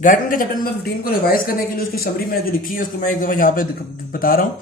Guideline के chapter number 15 को revise करने के लिए उसकी समरी मैंने जो लिखी है उसको मैं एक दफा यहाँ पे बता रहा हूँ।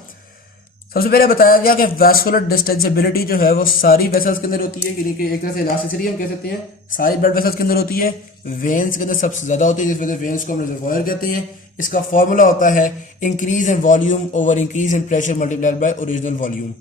सबसे पहले बताया गया कि वैस्कुलर डिस्टेंसिबिलिटी जो है वो सारी वेसल्स के अंदर होती है, यानी कि एक तरह से इलास्टिसिटी हम कह सकते हैं, सारी ब्लड वेसल्स के अंदर होती है। वेन्स के अंदर सबसे ज्यादा होती है, जिस वजह से वेन्स को हम रिजर्वॉयर कहते हैं। इसका फॉर्मूला होता है increase in volume over increase in pressure multiplied by original volume.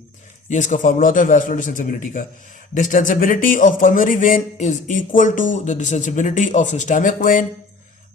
ये इसका फॉर्मूला होता है वैस्कुलर डिस्टेंसिबिलिटी का। Distensibility of pulmonary vein is equal to the distensibility of systemic vein,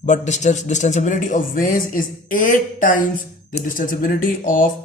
but distensibility of veins is 8 times the distensibility of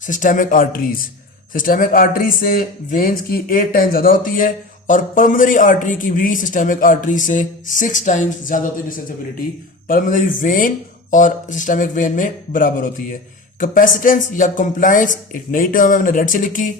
systemic arteries. Systemic arteries से veins की 8 times ज़्यादा होती है और pulmonary artery की भी systemic artery से 6 times ज़्यादा होती है distensibility। pulmonary vein और systemic vein में बराबर होती है। capacitance या compliance एक नई टर्म है, मैंने रेड से लिखी।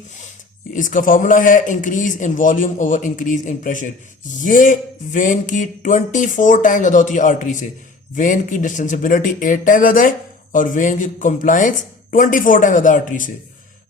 इसका फॉर्मूला है increase in volume over increase in pressure. ये वेन की 24 टाइम ज्यादा होती है आर्टरी से। वेन की डिस्टेंसिबिलिटी 8 टाइम ज्यादा है और वेन की कंप्लायंस 24 टाइम ज्यादा आर्टरी से।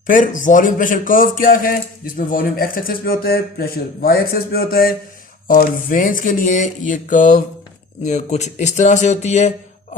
फिर वॉल्यूम प्रेशर कर्व क्या है, जिसमें वॉल्यूम एक्स एक्सेस पे होता है, प्रेशर वाई एक्सेस पे होता है। और वेन्स के लिए ये कर्व कुछ इस तरह से होती है,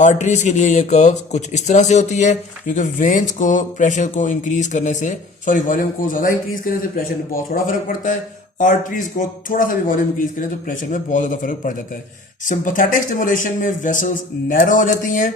आर्टरीज के लिए ये कर्व कुछ इस तरह से होती है, क्योंकि वेन्स को प्रेशर को इंक्रीज करने से, सॉरी वॉल्यूम को ज्यादा इंक्रीज करने से प्रेशर में बहुत थोड़ा फर्क पड़ता है। आर्टरीज को थोड़ा सा भी वॉल्यूम इंक्रीज करें तो प्रेशर में बहुत ज्यादा फर्क पड़ जाता है। सिंपैथेटिक स्टिमुलेशन में वेसल्स नैरो हो जाती हैं,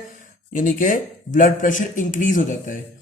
यानी कि ब्लड प्रेशर इंक्रीज हो जाता है।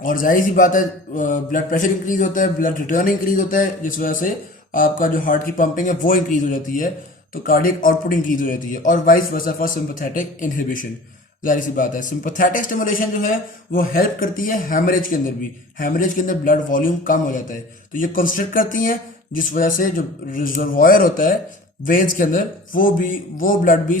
और जाहिर सी बात है ब्लड प्रेशर इंक्रीज होता है, ब्लड रिटर्न इंक्रीज होता है, जिस वजह से आपका जो हार्ट की पंपिंग है वो इंक्रीज हो जाती है, तो कार्डियक आउटपुट इंक्रीज हो जाती है। और vice versa for sympathetic inhibition. जाहिर सी बात है सिंपैथेटिक स्टिमुलेशन जो है वो हेल्प करती है हेमरेज के अंदर भी। हेमरेज के अंदर ब्लड वॉल्यूम कम हो जाता है तो ये कंस्ट्रिक्ट करती हैं, जिस वजह से जो रिजर्वॉयर होता है वेन्स के अंदर वो ब्लड भी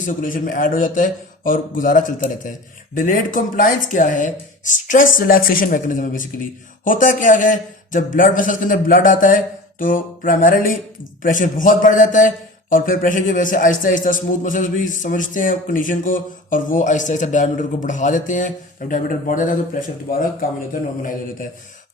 सर्कुलेशन में ऐड हो जाता है और गुजारा चलता रहता है। डिलेड कंप्लायंस क्या है, स्ट्रेस रिलैक्सेशन मैकेनिज्म है। बेसिकली होता क्या है, जब ब्लड वेसल्स के अंदर ब्लड आता है तो प्राइमरीली प्रेशर बहुत बढ़ जाता है और फिर प्रेशर की वजह से आहिस्ता आहिस्ता स्मूथ मसल्स भी समझते हैं कंडीशन को और वो आहिस्ता आहिस्ता डायमीटर को बढ़ा देते हैं। जब डायमीटर बढ़ जाता है तो प्रेशर दोबारा कम हो जाता है, नॉर्मलाइज हो जाता है।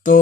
तो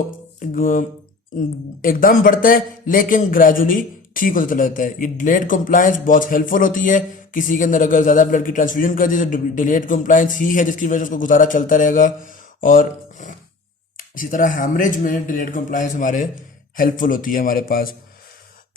एकदम बढ़ता है लेकिन ग्रेजुअली ठीक होता चला जाता है। ये डिलेड कंप्लायंस बहुत हेल्पफुल होती है। किसी के अंदर अगर ज़्यादा ब्लड की ट्रांसफ्यूजन कर दी तो डिलेड कंप्लायंस ही है जिसकी वजह से उसको गुजारा चलता रहेगा। और इसी तरह हैमरेज में डिलेड कंप्लायंस हमारे हेल्पफुल होती है हमारे पास।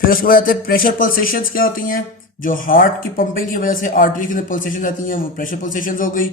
फिर उसके बाद आते हैं प्रेशर पल्सेशंस क्या होती हैं। जो हार्ट की पंपिंग की वजह से आर्टरी के अंदर पल्सेशन आती हैं वो प्रेशर पल्सेशंस हो गई।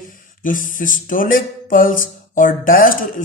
जो सिस्टोलिक पल्स और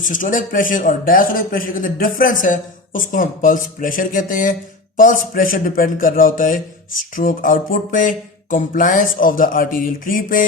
सिस्टोलिक प्रेशर और डायस्टोलिक प्रेशर के अंदर डिफरेंस है उसको हम पल्स प्रेशर कहते हैं। पल्स प्रेशर डिपेंड कर रहा होता है स्ट्रोक आउटपुट पे, compliance of the arterial tree पे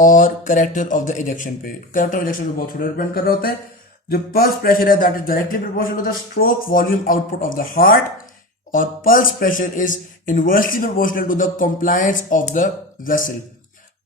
और करेक्टर ऑफ द इजेक्शन पे। करेक्टर ऑफ इजेक्शन पे बहुत थोड़ा डिपेंड कर रहा होता है। जो पल्स प्रेशर है that is directly proportional to the stroke volume output of the heart और pulse pressure is inversely proportional to the compliance of the vessel.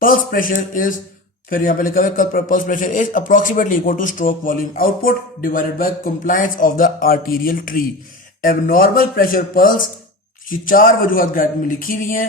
Pulse pressure is, फिर यहाँ पे लिखा हुआ है pulse pressure is approximately equal two stroke volume output divided by compliance of the arterial tree. Abnormal pressure pulse की 4 वजूहत guide में लिखी हुई हैं।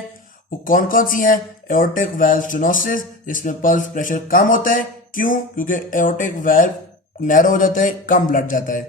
वो कौन कौन सी हैं? एओर्टिक वाल्व स्टेनोसिस, जिसमें पल्स प्रेशर कम होता है। क्यों? क्योंकि एओर्टिक वाल्व नैरो हो जाता है, कम ब्लड जाता है।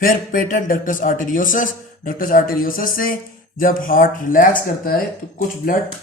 फिर patent ductus arteriosus, ductus arteriosus से जब हार्ट रिलैक्स करता है तो कुछ ब्लड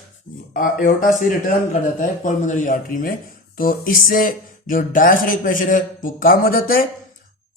एओर्टा से रिटर्न कर जाता है पल्मोनरी आर्टरी में, तो इससे जो डायस्टोलिक प्रेशर है वो कम हो जाता है।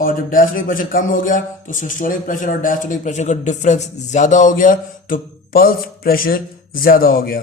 और जब डायस्टोलिक प्रेशर कम हो गया तो सिस्टोलिक प्रेशर और डायस्टोलिक प्रेशर का डिफरेंस ज्यादा हो गया तो पल्स प्रेशर ज्यादा हो गया।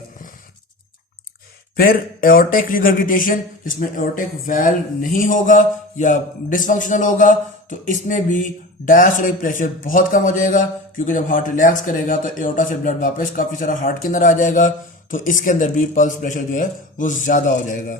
फिर एओर्टिक रिगर्गिटेशन, जिसमें एओर्टिक वाल्व नहीं होगा या डिसफंक्शनल होगा, तो इसमें भी डायस्टोलिक प्रेशर बहुत कम हो जाएगा, क्योंकि जब हार्ट रिलैक्स करेगा तो एओर्टा से ब्लड वापस काफी सारा हार्ट के अंदर आ जाएगा, तो इसके अंदर भी पल्स प्रेशर जो है वो ज्यादा हो जाएगा।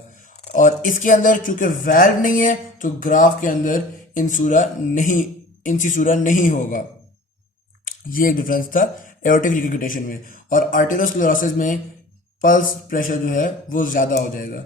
और इसके अंदर चूंकि वाल्व नहीं है तो ग्राफ के अंदर इंसिसूरा नहीं होगा। ये एक डिफरेंस था एओर्टिक रिगर्गिटेशन में। और आर्टेरियोस्क्लेरोसिस में पल्स प्रेशर जो है वो ज्यादा हो जाएगा।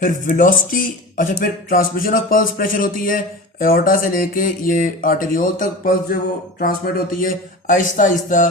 फिर वेलोसिटी, अच्छा फिर ट्रांसमिशन ऑफ पल्स प्रेशर होती है एओर्टा से लेके ये आर्टेरियोल तक पल्स जो वो ट्रांसमिट होती है। आहिस्ता आहिस्ता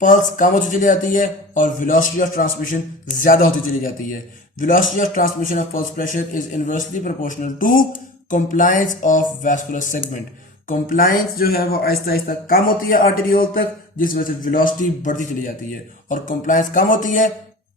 पल्स कम होती चली जाती है और वेलोसिटी ऑफ ट्रांसमिशन ज्यादा होती चली जाती है। Velocity of transmission of pulse pressure is inversely proportional to compliance of vascular segment. Compliance जो है वो आहिस्ता आहिस्ता कम होती है आर्टेरियोल तक, जिस वजह से वेलोसिटी बढ़ती चली जाती है। और कंप्लायंस कम होती है,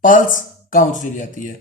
पल्स कम होती चली जाती है।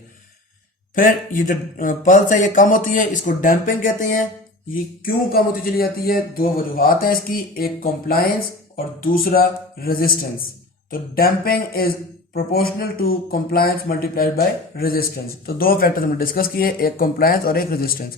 फिर ये जो पल्स है ये कम होती है, इसको डैम्पिंग कहते हैं। ये क्यों कम होती चली जाती है? दो वजूहात हैं इसकी, एक कंप्लायंस और दूसरा रेजिस्टेंस। तो damping is proportional to compliance multiplied by resistance. तो दो फैक्टर्स हमने डिस्कस किए, एक कंप्लायंस और एक रेजिस्टेंस।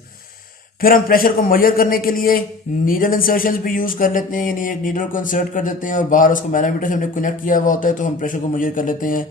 फिर हम प्रेशर को मेजर करने के लिए नीडल इंसर्शन भी यूज कर लेते हैं, यानी एक नीडल को इंसर्ट कर देते हैं और बाहर उसको मैनोमीटर से हमने कनेक्ट किया हुआ होता है, तो हम प्रेशर को मेजर कर लेते हैं।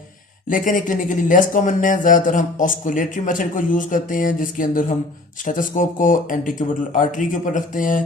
लेकिन ये क्लिनिकली लेस कॉमन है, ज़्यादातर हम ऑस्कुलेटरी मेथड को यूज़ करते हैं, जिसके अंदर हम स्टेथोस्कोप को एंटीक्यूबिटल आर्टरी के ऊपर रखते हैं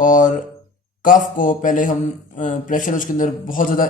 और कफ को पहले हम प्रेशर उसके अंदर बहुत ज़्यादा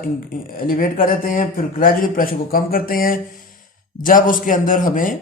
एलिवेट कर देते हैं, फिर ग्रेजुअली प्रेशर को कम करते हैं। जब उसके अंदर हमें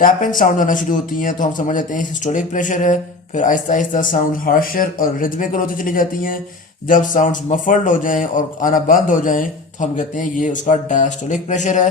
टैपिंग साउंड आना शुरू होती हैं तो हम समझ जाते हैं सिस्टोलिक प्रेशर है। फिर आहिस्ता आहिस्ता साउंड हार्शर और रिदमिकल होती चली जाती हैं। जब साउंड्स मफल्ड हो जाएं और आना बंद हो जाएं तो हम कहते हैं ये उसका डायस्टोलिक प्रेशर है।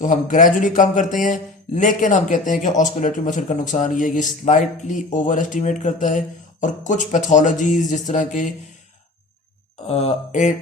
तो हम ग्रेजुअली कम करते हैं, लेकिन हम कहते हैं कि ऑस्कुलेटरी मेथड का नुकसान ये है कि स्लाइटली ओवर एस्टिमेट करता है और कुछ पैथोलॉजीज जिस तरह के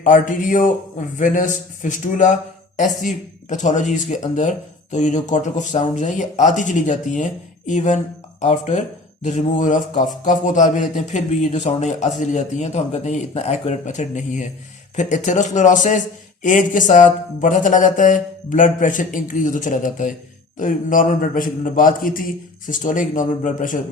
आर्टीरियो वेनस फिस्टूला, ऐसी पैथोलॉजीज के अंदर तो ये जो क्वार्टर कफ साउंड्स हैं ये आती चली जाती हैं even after the removal of cuff. Cuff को उतार भी लेते हैं, फिर भी ये जो साउंड है आती चली जाती हैं, तो हम कहते हैं ये इतना एक्यूरेट मेथड नहीं है। फिर एथेरोस्क्लेरोसिस एज के साथ बढ़ता चला जाता है, ब्लड प्रेशर इंक्रीज होता चला जाता है। तो नॉर्मल ब्लड प्रेशर की हमने बात की थी, सिस्टोलिक नॉर्मल ब्लड प्रेशर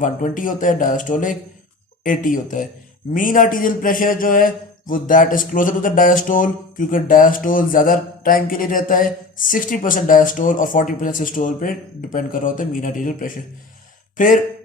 120 होता है, डायस्टोलिक 80 होता है। मीन आर्टीरियल प्रेशर जो है वो that is closer to the diastole, क्योंकि डायस्टोल ज्यादा टाइम के लिए रहता है। 60% डायस्टोल और 40% सिस्टोल पे डिपेंड कर रहा होता है मीन आर्टीरियल प्रेशर। फिर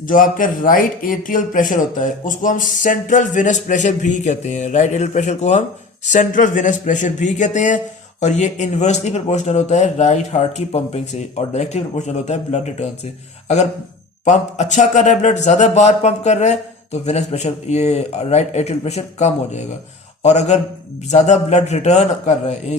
जो आपका राइट एट्रियल प्रेशर होता है उसको हम सेंट्रल वेनस प्रेशर भी कहते हैं। राइट एट्रियल प्रेशर को हम सेंट्रल वेनस प्रेशर भी कहते हैं और ये इनवर्सली प्रोपोर्शनल होता है राइट हार्ट की पंपिंग से और डायरेक्टली प्रोपोर्शनल होता है ब्लड रिटर्न से। अगर पंप अच्छा कर रहा है, ब्लड ज्यादा बार पंप कर रहा है, तो वेनस प्रेशर ये राइट एट्रियल प्रेशर कम हो जाएगा। और अगर ज्यादा ब्लड रिटर्न कर रहा है,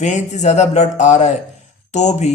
वेन से ज्यादा ब्लड आ रहा है, तो भी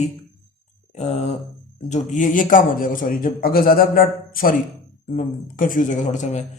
जो ये कम हो जाएगा। सॉरी, जब अगर ज्यादा ब्लड, सॉरी कंफ्यूज होगा थोड़ा सा मैं,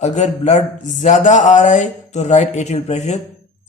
अगर ब्लड ज्यादा आ रहा है तो राइट एट्रियल प्रेशर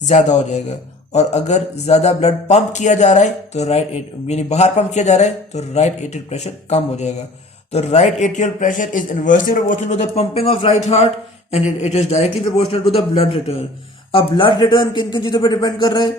ज्यादा हो जाएगा, और अगर ज्यादा ब्लड पंप किया जा रहा है तो यानी बाहर पंप किया जा रहा है तो राइट एट्रियल प्रेशर कम हो जाएगा। तो right atrial pressure is inversely proportional to the pumping of right heart and it is directly proportional to the blood return. अब ब्लड रिटर्न किन किन चीजों पर डिपेंड कर रहा है?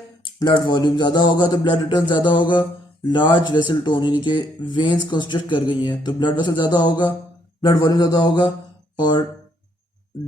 ब्लड वॉल्यूम ज्यादा होगा तो ब्लड रिटर्न ज्यादा होगा। लार्ज वेसल टोन यानी कि वेन्स कंस्ट्रक्ट कर गई हैं तो ब्लड वेसल ज्यादा होगा, ब्लड वॉल्यूम ज्यादा होगा, और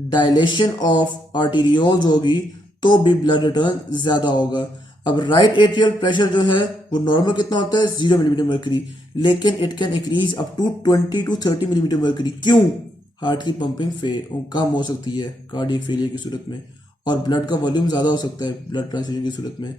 डायलेशन ऑफ आर्टीरियोल्स होगी तो भी ब्लड रिटर्न ज्यादा होगा। अब राइट एट्रियल प्रेशर जो है वो नॉर्मल कितना होता है? 0 मिलीमीटर मर्करी, लेकिन it can increase up to 20 to 30 millimetre mercury. क्यों? हार्ट की पंपिंग कम हो सकती है कार्डियक फेलियर की सूरत में, और ब्लड का वॉल्यूम ज्यादा हो सकता है ब्लड ट्रांसफ्यूजन की सूरत में।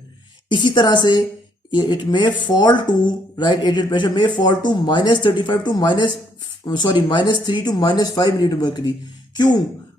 इसी तरह से it may fall to right atrial pressure may fall to -35 to -3 to -5 millimetre mercury. क्यों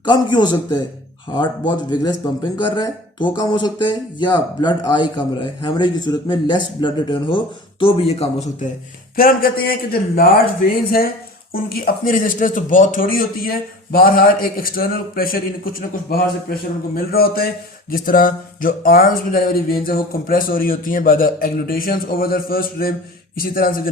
कम क्यों हो सकता है? हार्ट बहुत विगरस पंपिंग कर रहा है तो कम हो सकता है, या ब्लड आ ही कम रहा है, हेमरेज की सूरत में लेस ब्लड रिटर्न हो तो भी ये कम हो सकता है। फिर हम कहते हैं कि जो लार्ज वेन्स हैं उनकी अपनी रेजिस्टेंस तो बहुत थोड़ी होती है, बहरहाल एक एक्सटर्नल प्रेशर यानी कुछ ना कुछ बाहर से प्रेशर उनको मिल रहा होता है। जिस तरह जो आर्म्स में जाने वाली वेन्स है वो कंप्रेस हो रही होती हैं by the agglutinations over the first rib, इसी तरह से जो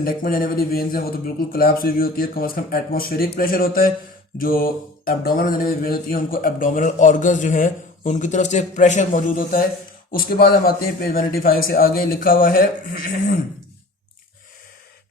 नेक में जाने वाली वेन्स है वो तो बिल्कुल कोलैप्स हुई होती है, कम से कम एटमॉस्फेरिक प्रेशर होता है। जो एब्डोमेन में जाने वाली वेन होती है उनको एब्डोमिनल ऑर्गन्स जो है उनकी तरफ से प्रेशर मौजूद होता है। उसके बाद हम आते हैं पेज 185 से आगे लिखा हुआ है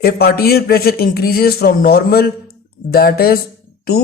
if arterial pressure increases from normal that is to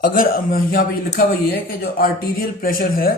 अगर यहाँ पे लिखा हुआ ये है कि जो आर्टीरियल प्रेशर है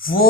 वो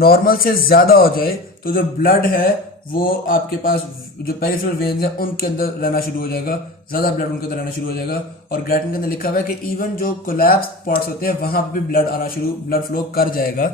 नॉर्मल से ज्यादा हो जाए तो जो ब्लड है वो आपके पास जो पेरिफेरल वेन्स हैं उनके अंदर रहना शुरू हो जाएगा, ज्यादा ब्लड उनके अंदर रहना शुरू हो जाएगा। और ग्राइटिन के अंदर लिखा हुआ है कि इवन जो कोलैप्स पॉट्स होते हैं वहां पर भी ब्लड फ्लो कर जाएगा,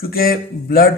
क्योंकि ब्लड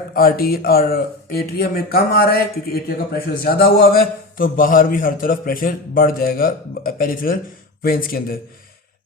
एट्रिया में कम आ रहा है, क्योंकि एट्रिया का प्रेशर ज्यादा हुआ है तो बाहर भी हर तरफ प्रेशर बढ़ जाएगा पेरिफेरल वेन्स के अंदर।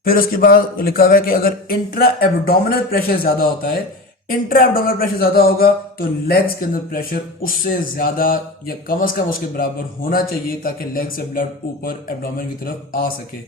फिर उसके बाद लिखा हुआ है कि अगर इंट्रा एब्डोमिनल प्रेशर ज्यादा होता है, इंट्रा एब्डोमिनल प्रेशर ज्यादा होगा तो लेग्स के अंदर प्रेशर उससे ज्यादा या कम से कम उसके बराबर होना चाहिए ताकि लेग से ब्लड ऊपर एब्डोमिन की तरफ आ सके।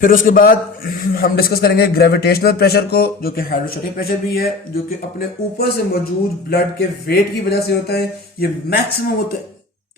फिर उसके बाद हम डिस्कस करेंगे ग्रेविटेशनल प्रेशर को, जो कि हाइड्रोस्टैटिक प्रेशर भी है, जो कि अपने ऊपर से मौजूद ब्लड के वेट की वजह से होता है। ये मैक्सिमम होता है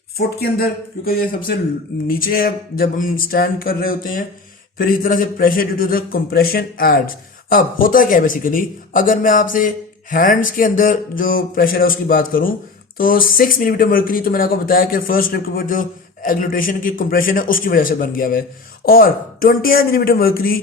फुट के अंदर, क्योंकि ये सबसे नीचे है जब हम स्टैंड कर रहे होते हैं। फिर इसी तरह से pressure due to the compression aids. अब होता क्या है बेसिकली, अगर मैं आपसे हैंड्स के अंदर जो प्रेशर है उसकी बात करूं तो 6 मिलीमीटर मर्करी, तो मैंने आपको बताया कि फर्स्ट स्ट्रिप के ऊपर जो एग्लूटेशन की कंप्रेशन है उसकी वजह से बन गया हुआ है। और 29 मिलीमीटर मर्करी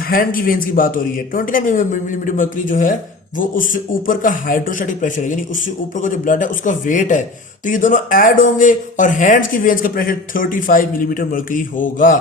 हैंड की वेन्स की बात हो रही है। 29 मिलीमीटर मर्करी जो है वो उससे ऊपर का हाइड्रोस्टैटिक प्रेशर है, यानी उससे ऊपर का जो ब्लड है उसका वेट है। तो ये दोनों ऐड होंगे और हैंड्स की वेन्स का प्रेशर 35 मिलीमीटर मर्करी होगा।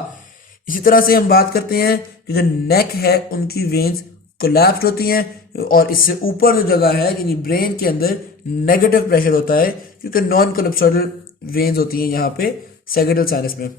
इसी तरह से हम बात करते हैं कि जो नेक है उनकी वेन्स कोलैप्स्ड होती हैं और इससे ऊपर जो जगह है यानी ब्रेन के अंदर नेगेटिव प्रेशर होता है, क्योंकि नॉन कोलैप्सोइडल वेन्स होती हैं यहाँ पे सैगिटल साइनस में।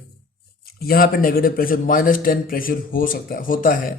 यहाँ पे नेगेटिव प्रेशर -10 प्रेशर हो सकता है।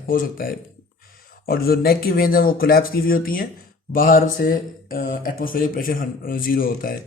और जो नेक की वेन्स हैं वो कोलैप्स की हुई होती हैं, बाहर से एटमॉस्फेरिक प्रेशर 0 होता है,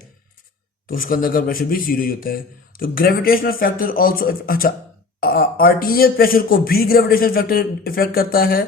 तो उसके अंदर का प्रेशर भी 0 ही होता है। तो ग्रेविटेशनल फैक्टर ऑल्सो, अच्छा आर्टीरियल प्रेशर को भी ग्रेविटेशनल फैक्टर इफेक्ट करता है।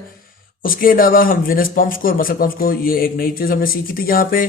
उसके अलावा हम विनस पंप्स को और मसल पंप्स को, ये एक नई चीज हमने सीखी थी यहाँ पे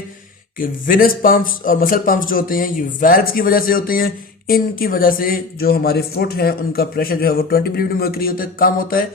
कि विनस पंप्स और मसल पंप्स जो होते हैं ये वैल्व्स की वजह से होते हैं। इनकी वजह से जो हमारे फुट है उनका प्रेशर जो है वो 20 मिलीमीटर मर्करी होता है, कम होता है।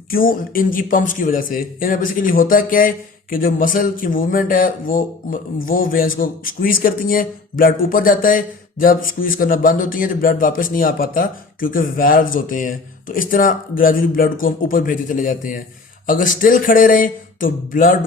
क्यों? इनकी पंप्स की वजह से। इनमें बेसिकली होता क्या है कि जो मसल की मूवमेंट है वो वेन्स को स्क्वीज करती हैं, ब्लड ऊपर जाता है। जब स्क्वीज करना बंद होती है तो ब्लड वापस नहीं आ पाता, क्योंकि वैल्व्स होते हैं। तो इस तरह ग्रेजुअली ब्लड को हम ऊपर भेजते चले जाते हैं। अगर स्टिल खड़े रहें तो ब्लड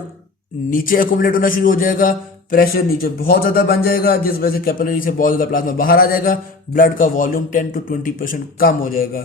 नीचे एक्यूमुलेट होना शुरू हो जाएगा, प्रेशर नीचे बहुत ज्यादा बन जाएगा, जिस वजह से कैपिलरी से बहुत ज्यादा प्लाज्मा बाहर आ जाएगा, ब्लड का वॉल्यूम 10 to 20% कम हो जाएगा।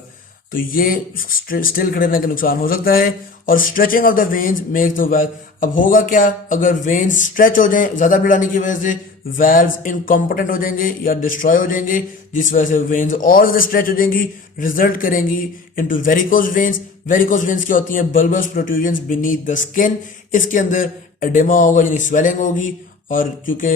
तो ये स्टिल खड़े रहने का नुकसान हो सकता है। और stretching of the veins makes the valve, अब होगा क्या, अगर वेन्स स्ट्रेच हो जाए ज्यादा ब्लड आने की वजह से वेल्व्स इनकॉम्पिटेंट हो जाएंगे या डिस्ट्रॉय हो जाएंगे, जिस वजह से वेन्स और ज्यादा स्ट्रेच हो जाएंगी, रिजल्ट करेंगी into varicose veins. Varicose veins क्या होती हैं? Bulbous protrusions beneath the skin. इसके अंदर एडेमा होगा यानी स्वेलिंग होगी, और क्योंकि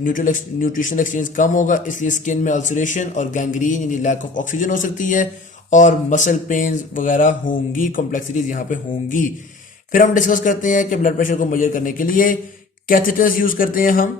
न्यूट्रिशनल एक्सचेंज कम होगा इसलिए स्किन में अल्सरेशन और गैंग्रीन यानी लैक ऑफ ऑक्सीजन हो सकती है, और मसल पेन्स वगैरह होंगी, कॉम्प्लेक्सिटीज यहाँ पे होंगी। फिर हम डिस्कस करते हैं कि ब्लड प्रेशर को मेजर करने के लिए कैथेटर्स यूज करते हैं हम।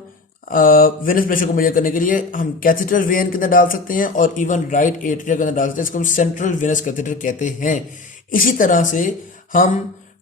वेनस प्रेशर को मेजर करने के लिए हम कैथेटर वेन के अंदर डाल सकते हैं और इवन राइट एट्रिया के अंदर डाल सकते हैं, इसको हम सेंट्रल वेनस कैथेटर कहते हैं। इसी तरह से हम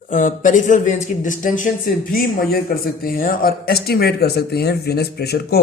पेरिफेरल वेन्स की डिस्टेंशन से भी मेजर कर सकते हैं और एस्टिमेट कर सकते हैं वेनस प्रेशर को।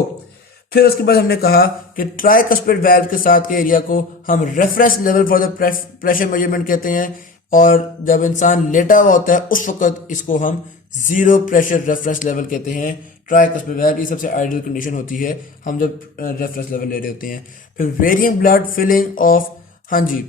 फिर उसके बाद हमने कहा कि ट्राइकस्पिड वाल्व के साथ के एरिया को हम reference level for the pressure measurement कहते हैं, और जब इंसान लेटा हुआ होता है उस वक्त इसको हम जीरो प्रेशर रेफरेंस लेवल कहते हैं। ट्राइकस्पिड वाल्व की सबसे आइडियल कंडीशन होती है हम जब रेफरेंस लेवल ले रहे होते हैं। फिर वेरिएंट ब्लड फिलिंग ऑफ, हाँ जी,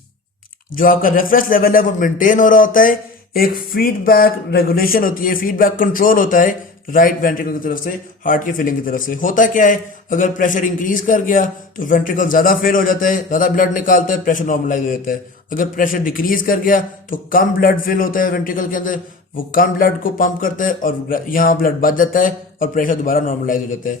जो आपका रेफरेंस लेवल है वो मेंटेन हो रहा होता है। एक फीडबैक रेगुलेशन होती है, फीडबैक कंट्रोल होता है राइट वेंट्रिकल की तरफ से हार्ट की फिलिंग की तरफ से। होता क्या है, अगर प्रेशर इंक्रीज कर गया तो वेंट्रिकल ज्यादा फेल हो जाता है, ज्यादा ब्लड निकालता है, प्रेशर नॉर्मलाइज हो जाता है। अगर प्रेशर डिक्रीज कर गया तो कम ब्लड फिल होता है वेंट्रिकल के अंदर, वो कम ब्लड को पंप करता है और यहाँ ब्लड बच जाता है और प्रेशर दोबारा नॉर्मलाइज हो जाता है।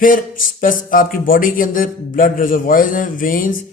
फिर आपकी बॉडी के अंदर ब्लड रिजर्वॉयर्स हैं, वेन्स,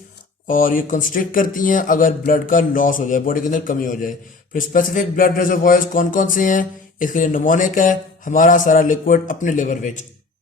और ये कंस्ट्रिक्ट करती हैं अगर ब्लड का लॉस हो जाए, बॉडी के अंदर कमी हो जाए। फिर स्पेसिफिक ब्लड रिजर्वॉयर्स कौन कौन से हैं? इसके लिए निमोनिक है, हमारा सारा लिक्विड अपने लिवर विच।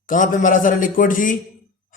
कहाँ पे हमारा सारा लिक्विड जी?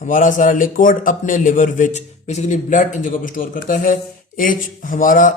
हमारा सारा लिक्विड अपने liver which. Basically blood in जगह पे स्टोर करता है। एच हमारा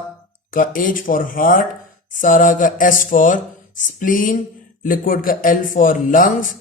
का H फॉर हार्ट, सारा का S फॉर स्प्लीन, लिक्विड का L फॉर लंग्स,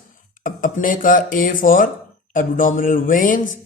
अपने का A for abdominal veins,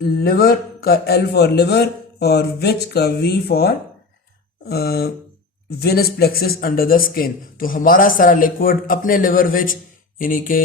liver का L फॉर लिवर, और विच का V for venous plexus under the skin. तो हमारा सारा लिक्विड अपने लिवर विच यानी कि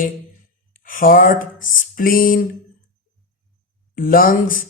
heart, spleen, lungs,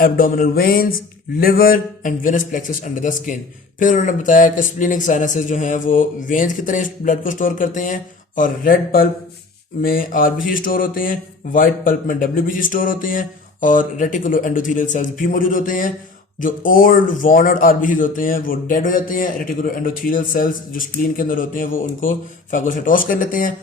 abdominal veins, liver and venous plexus under the skin. फिर उन्होंने बताया कि स्प्लीनिक साइनसेस जो हैं वो वेन्स की तरह ब्लड को स्टोर करते हैं, और रेड पल्प में आरबीसी स्टोर होते हैं, वाइट पल्प में डब्ल्यूबीसी स्टोर होते हैं, और रेटिकुलो एंडोथेलियल सेल्स भी मौजूद होते हैं। जो ओल्ड वॉर्न आउट आरबीसी होते हैं वो डेड हो जाते हैं। रेटिकुलो एंडोथेलियल सेल्स जो स्प्लीन के अंदर होते हैं वो उनको फैगोसाइटोस कर लेते हैं।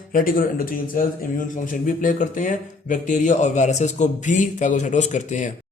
Reticulo endothelial cells immune function भी प्ले करते हैं, बैक्टीरिया और वायरसेस को भी फैगोसाइटोस करते हैं।